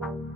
Follow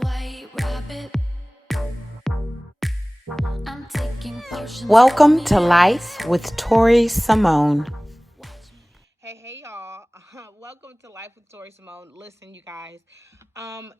white rabbit. I'm taking potions. Welcome to Life with Tori Simone. Hey, y'all. Welcome to Life with Tori Simone. Listen, you guys,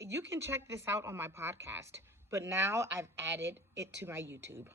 you can check this out on my podcast, but now I've added it to my YouTube.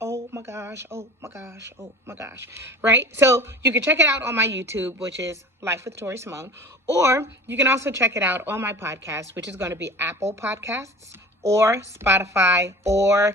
Oh my gosh, oh my gosh, oh my gosh. Right? So you can check it out on my YouTube, which is Life with Tori Simone, or you can also check it out on my podcast, which is going to be Apple Podcasts or Spotify or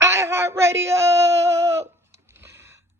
iHeartRadio.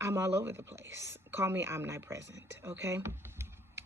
I'm all over the place. Call me omnipresent, okay?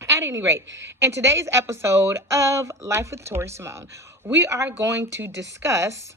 At any rate, in today's episode of Life with Tori Simone, we are going to discuss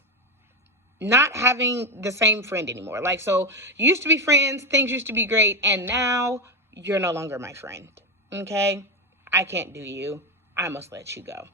not having the same friend anymore. Like, so you used to be friends, things used to be great, and now you're no longer my friend, okay? I can't do you. I must let you go.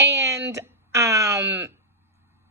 And,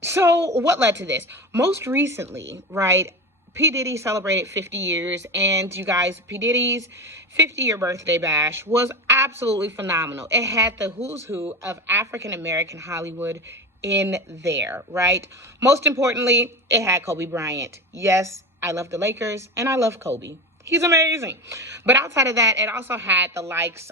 so what led to this? Most recently, right, P. Diddy celebrated 50 years, and you guys, P. Diddy's 50-year birthday bash was absolutely phenomenal. It had the who's who of African-American Hollywood in there, right? Most importantly, it had Kobe Bryant. Yes, I love the Lakers, and I love Kobe. He's amazing. But outside of that, it also had the likes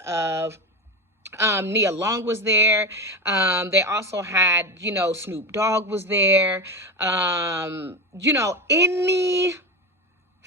of Nia Long was there. They also had, Snoop Dogg was there. Any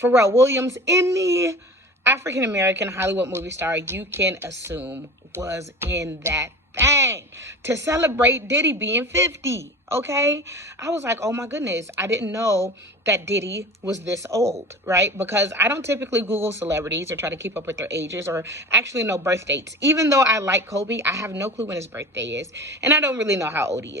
Pharrell Williams, any African-American Hollywood movie star you can assume was in that thing to celebrate Diddy being 50. Okay. I was like, oh my goodness. I didn't know that Diddy was this old, right? Because I don't typically Google celebrities or try to keep up with their ages or actually know birth dates. Even though I like Kobe, I have no clue when his birthday is. And I don't really know how old he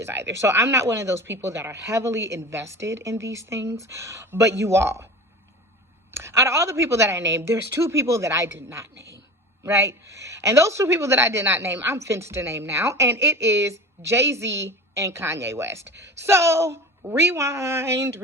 is either. So I'm not one of those people that are heavily invested in these things, but you all. Out of all the people that I named, there's two people that I did not name, right? And those two people that I did not name, I'm fenced to name now, and it is Jay-Z and Kanye West. So, rewind.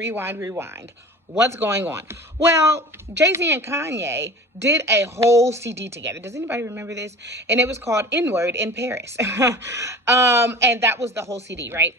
What's going on? Well, Jay-Z and Kanye did a whole CD together. Does anybody remember this? And it was called N-Word in Paris. And that was the whole CD, right?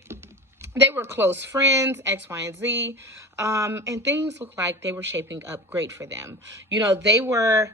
They were close friends, X, Y, and Z, and things looked like they were shaping up great for them. They were,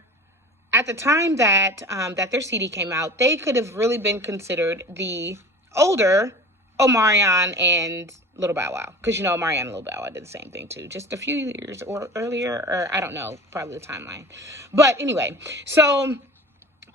at the time that their CD came out, they could have really been considered the older Omarion and Little Bow Wow. Because, Omarion and Little Bow Wow did the same thing, too. Just a few years or earlier, or I don't know, probably the timeline. But anyway, so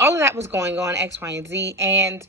all of that was going on, X, Y, and Z, and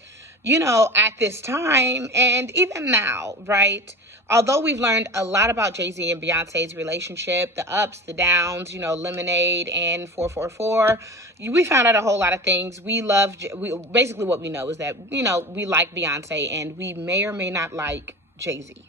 at this time, and even now, right? Although we've learned a lot about Jay-Z and Beyonce's relationship, the ups, the downs, Lemonade and 444, we found out a whole lot of things. Basically what we know is that, we like Beyonce and we may or may not like Jay-Z,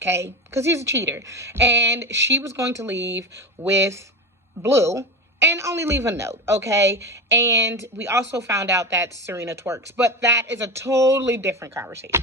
okay? Because he's a cheater. And she was going to leave with Blue, and only leave a note, okay? And we also found out that Serena twerks, but that is a totally different conversation,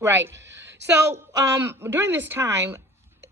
right? So during this time,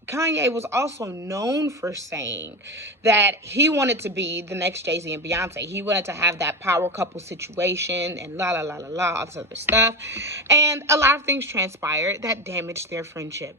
Kanye was also known for saying that he wanted to be the next Jay-Z and Beyonce. He wanted to have that power couple situation and all this other stuff. And a lot of things transpired that damaged their friendship.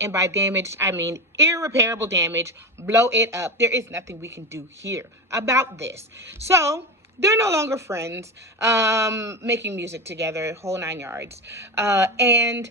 And by damaged, I mean irreparable damage. Blow it up. There is nothing we can do here about this. So they're no longer friends, making music together, whole 9 yards. And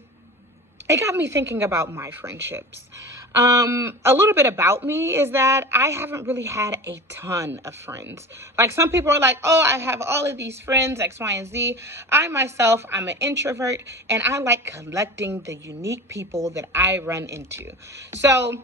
it got me thinking about my friendships. A little bit about me is that I haven't really had a ton of friends. Like, some people are like, oh, I have all of these friends, X, Y, and Z. I myself, I'm an introvert, and I like collecting the unique people that I run into. So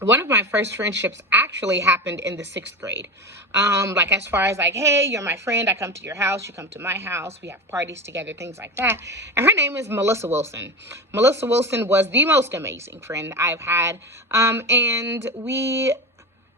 one of my first friendships actually happened in the 6th grade. As far as hey, you're my friend, I come to your house, you come to my house, we have parties together, things like that. And her name is Melissa Wilson. Melissa Wilson was the most amazing friend I've had. And we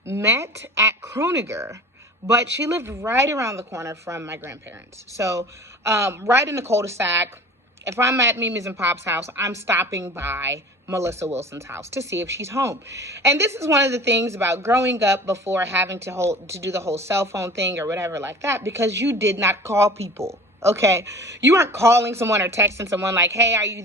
met at Kroninger, but she lived right around the corner from my grandparents. So, right in the cul-de-sac. If I'm at Mimi's and Pop's house, I'm stopping by Melissa Wilson's house to see if she's home. And this is one of the things about growing up before having to do the whole cell phone thing or whatever like that, because you did not call people. Okay, you weren't calling someone or texting someone like, hey, are you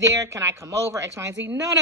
there? Can I come over? X, Y, and Z. No.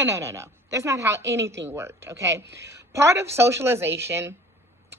That's not how anything worked. Okay, part of socialization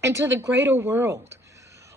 into the greater world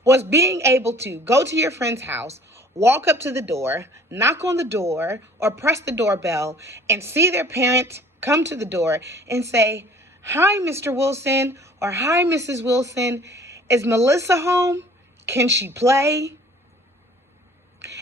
was being able to go to your friend's house, walk up to the door, knock on the door, or press the doorbell and see their parent come to the door and say, hi, Mr. Wilson, or hi, Mrs. Wilson. Is Melissa home? Can she play?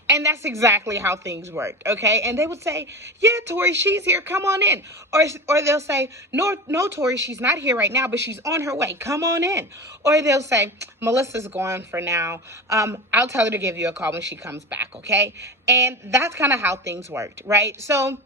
And that's exactly how things worked, okay? And they would say, yeah, Tori, she's here. Come on in. Or they'll say, no, Tori, she's not here right now, but she's on her way. Come on in. Or they'll say, Melissa's gone for now. I'll tell her to give you a call when she comes back, okay? And that's kind of how things worked, right? So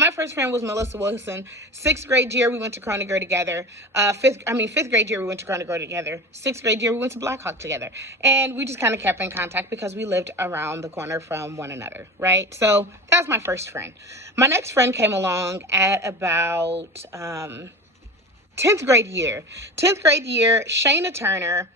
my first friend was Melissa Wilson. 6th grade year, we went to Kroninger together. 5th grade year, we went to Kroninger together. 6th grade year, we went to Blackhawk together. And we just kind of kept in contact because we lived around the corner from one another, right? So that was my first friend. My next friend came along at about 10th grade year. 10th grade year, Shayna Turner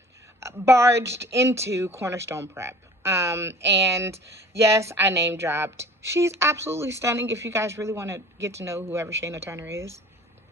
barged into Cornerstone Prep. And yes, I name dropped. She's absolutely stunning. If you guys really want to get to know whoever Shayna Turner is,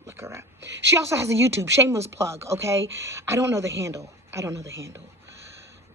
look her up. She also has a YouTube, shameless plug, okay? I don't know the handle.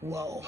Whoa.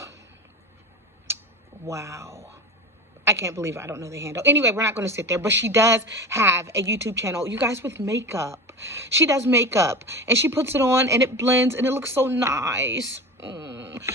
Wow. I can't believe I don't know the handle. Anyway, we're not going to sit there, but she does have a YouTube channel, you guys, with makeup. She does makeup, and she puts it on, and it blends, and it looks so nice.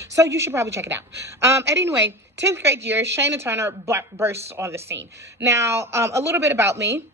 So you should probably check it out. Anyway, 10th grade year, Shayna Turner bursts on the scene. Now, a little bit about me,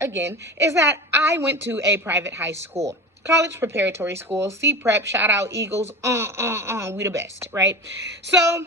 again, is that I went to a private high school, college preparatory school, C-Prep, shout out Eagles, we the best, right? So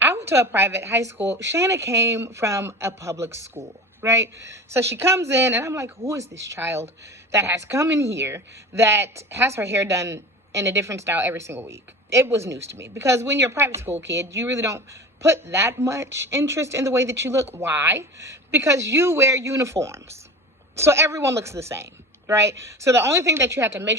I went to a private high school. Shayna came from a public school, right? So she comes in, and I'm like, who is this child that has come in here that has her hair done in a different style every single week? It was news to me, because when you're a private school kid, you really don't put that much interest in the way that you look. Why? Because you wear uniforms. So everyone looks the same, right? So the only thing that you had to make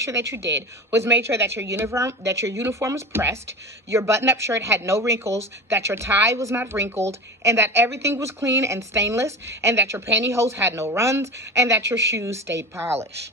sure that you did was make sure that your uniform was pressed, your button-up shirt had no wrinkles, that your tie was not wrinkled, and that everything was clean and stainless, and that your pantyhose had no runs, and that your shoes stayed polished.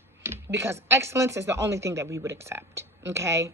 Because excellence is the only thing that we would accept. Okay,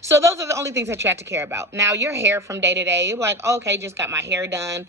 so those are the only things that you have to care about. Now, your hair from day to day, you're like, okay, just got my hair done,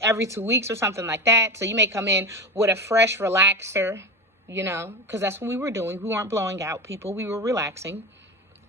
every 2 weeks or something like that. So you may come in with a fresh relaxer, because that's what we were doing. We weren't blowing out people. We were relaxing.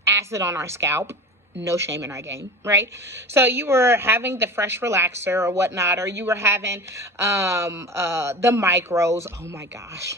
Acid on our scalp. No shame in our game, right? So you were having the fresh relaxer or whatnot, or you were having the micros. Oh my gosh.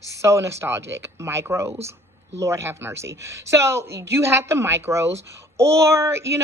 So nostalgic. Micros. Lord have mercy. So you had the micros, or, you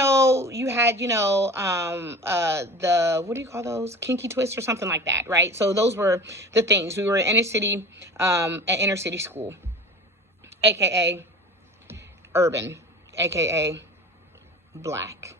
had, the, what do you call those? Kinky twist or something like that, right? So those were the things. We were inner city, an inner city school, AKA urban, AKA black.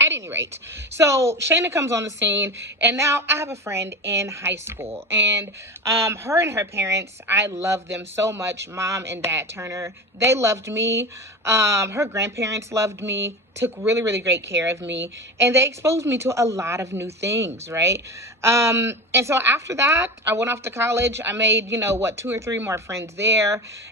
At any rate, so Shayna comes on the scene, and now I have a friend in high school, and her and her parents, I love them so much. Mom and Dad Turner, they loved me. Her grandparents loved me, took really, really great care of me, and they exposed me to a lot of new things, right? And so after that, I went off to college. I made, 2 or 3 more friends there,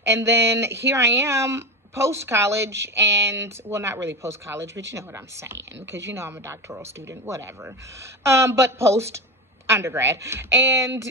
and then here I am, post-college, and well, not really post-college, but you know what I'm saying, because I'm a doctoral student, whatever, but post-undergrad, and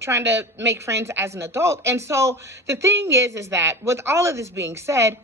trying to make friends as an adult. And so the thing is that with all of this being said,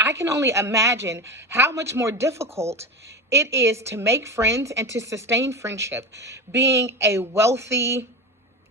I can only imagine how much more difficult it is to make friends and to sustain friendship being a wealthy,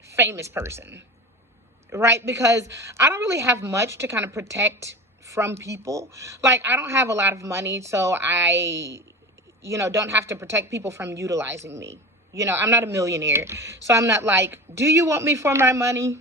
famous person, right? Because I don't really have much to kind of protect from people. Like, I don't have a lot of money, so I, don't have to protect people from utilizing me. I'm not a millionaire, so I'm not like, do you want me for my money?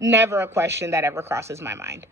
Never a question that ever crosses my mind.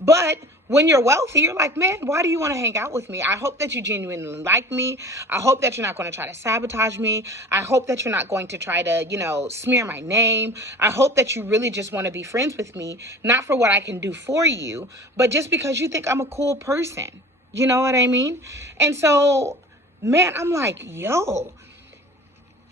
But when you're wealthy, you're like, man, why do you want to hang out with me? I hope that you genuinely like me. I hope that you're not going to try to sabotage me. I hope that you're not going to try to, smear my name. I hope that you really just want to be friends with me, not for what I can do for you, but just because you think I'm a cool person. You know what I mean? And so, man, I'm like, yo,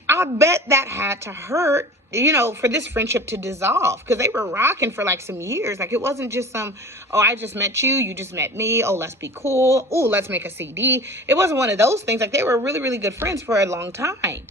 I bet that had to hurt, for this friendship to dissolve, because they were rocking for like some years. Like, it wasn't just oh, I just met you, you just met me, oh, let's be cool, oh, let's make a CD. It wasn't one of those things. Like, they were really, really good friends for a long time.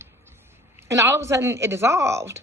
And all of a sudden, it dissolved.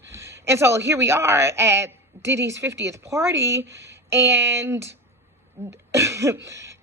And so here we are at Diddy's 50th party, and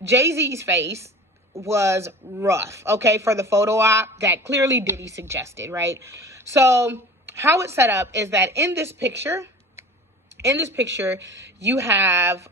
Jay-Z's face was rough, okay, for the photo op that clearly Diddy suggested, right? So how it's set up is that in this picture, you have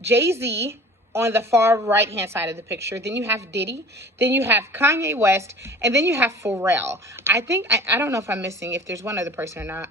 Jay-Z on the far right hand side of the picture. Then you have Diddy, then you have Kanye West, and then you have Pharrell. I think I don't know if I'm missing, if there's one other person or not.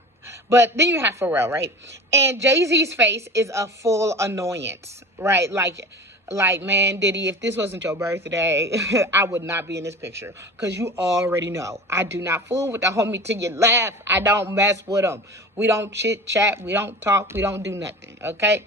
But then you have Pharrell, right? And Jay-Z's face is a full annoyance, right? Like, man, Diddy, if this wasn't your birthday, I would not be in this picture. Because you already know, I do not fool with the homie to your left. I don't mess with him. We don't chit chat. We don't talk. We don't do nothing, okay?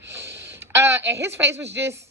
And his face was just,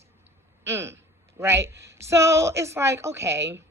right? So it's like, okay,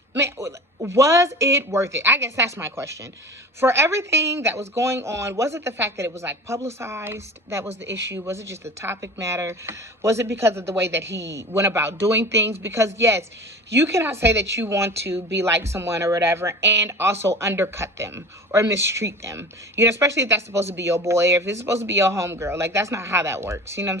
man, was it worth it? I guess that's my question. For everything that was going on, was it the fact that it was like publicized that was the issue? Was it just the topic matter? Was it because of the way that he went about doing things? Because yes, you cannot say that you want to be like someone or whatever and also undercut them or mistreat them. Especially if that's supposed to be your boy or if it's supposed to be your homegirl. Like, that's not how that works. You know what I'm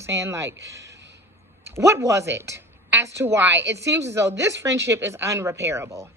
saying? Like, what was it as to why it seems as though this friendship is unrepairable?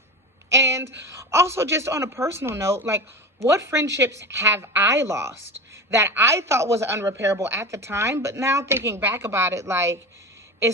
And also, just on a personal note, like, what friendships have I lost that I thought was unrepairable at the time, but now thinking back about it, like, it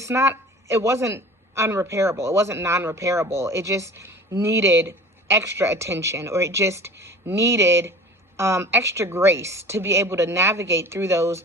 wasn't unrepairable. It wasn't non-repairable. It just needed extra attention, or it just needed extra grace to be able to navigate through those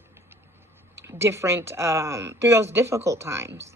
difficult times.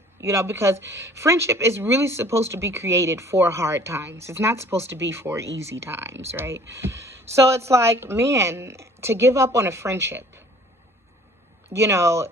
Because friendship is really supposed to be created for hard times. It's not supposed to be for easy times, right? So it's like, man, to give up on a friendship, what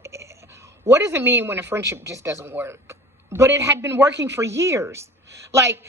does it mean when a friendship just doesn't work? But it had been working for years. Like,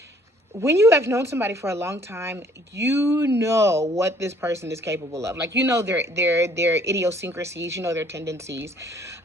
when you have known somebody for a long time, you know what this person is capable of. Like, their idiosyncrasies, their tendencies,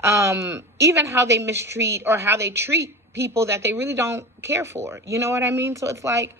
even how they mistreat or how they treat people that they really don't care for. You know what I mean? So it's like,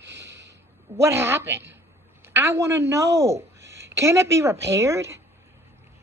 what happened? I want to know. Can it be repaired?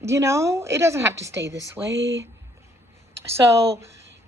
It doesn't have to stay this way. So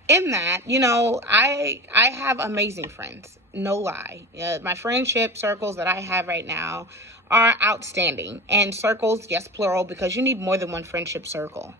in that, I have amazing friends. No lie. My friendship circles that I have right now are outstanding. And circles, yes, plural, because you need more than one friendship circle.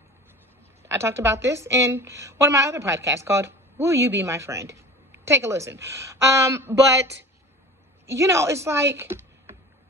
I talked about this in one of my other podcasts called Will You Be My Friend? Take a listen. But, it's like,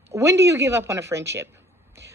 when do you give up on a friendship?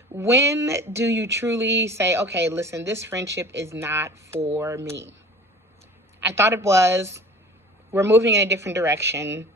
When do you truly say, okay, listen, this friendship is not for me? I thought it was. We're moving in a different direction.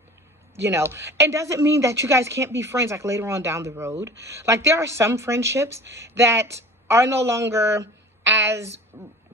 And doesn't mean that you guys can't be friends like later on down the road. Like, there are some friendships that are no longer as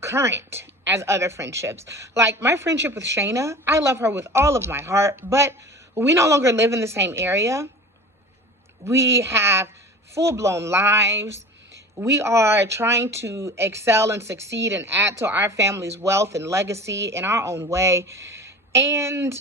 current as other friendships. Like, my friendship with Shayna, I love her with all of my heart, but we no longer live in the same area. We have full-blown lives. We are trying to excel and succeed and add to our family's wealth and legacy in our own way. And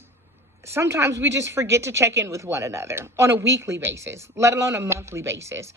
sometimes we just forget to check in with one another on a weekly basis, let alone a monthly basis.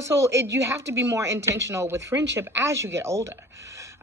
So you have to be more intentional with friendship as you get older.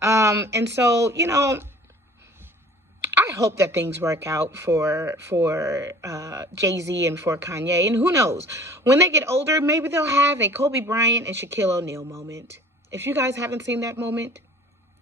And so, I hope that things work out for Jay-Z and for Kanye. And who knows, when they get older, maybe they'll have a Kobe Bryant and Shaquille O'Neal moment. If you guys haven't seen that moment,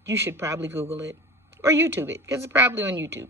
you should probably Google it or YouTube it, because it's probably on YouTube.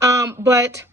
But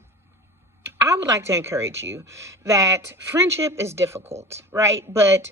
I would like to encourage you that friendship is difficult, right? But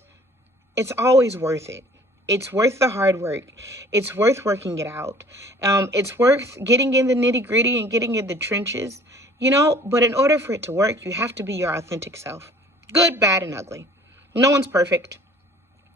it's always worth it. It's worth the hard work. It's worth working it out. It's worth getting in the nitty gritty and getting in the trenches, but in order for it to work, you have to be your authentic self. Good, bad, and ugly. No one's perfect.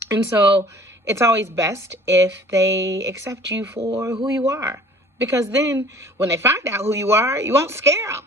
And so it's always best if they accept you for who you are. Because then when they find out who you are, you won't scare them.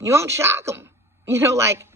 You won't shock them. Like,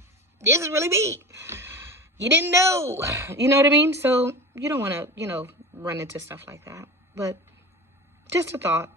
this is really me. You didn't know. You know what I mean? So you don't want to, run into stuff like that. But just a thought.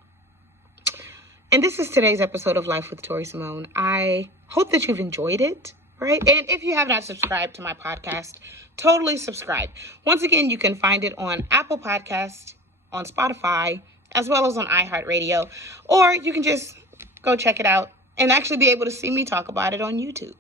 And this is today's episode of Life with Tori Simone. I hope that you've enjoyed it, right? And if you have not subscribed to my podcast, totally subscribe. Once again, you can find it on Apple Podcasts, on Spotify, as well as on iHeartRadio. Or you can just go check it out and actually be able to see me talk about it on YouTube.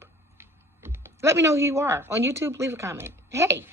Let me know who you are. On YouTube, leave a comment. Hey,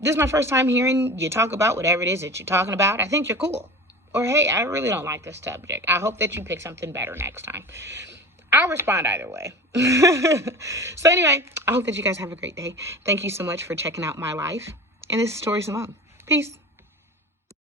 this is my first time hearing you talk about whatever it is that you're talking about. I think you're cool. Or, hey, I really don't like this subject. I hope that you pick something better next time. I'll respond either way. So anyway, I hope that you guys have a great day. Thank you so much for checking out my life. And this is Tori Simone. Peace.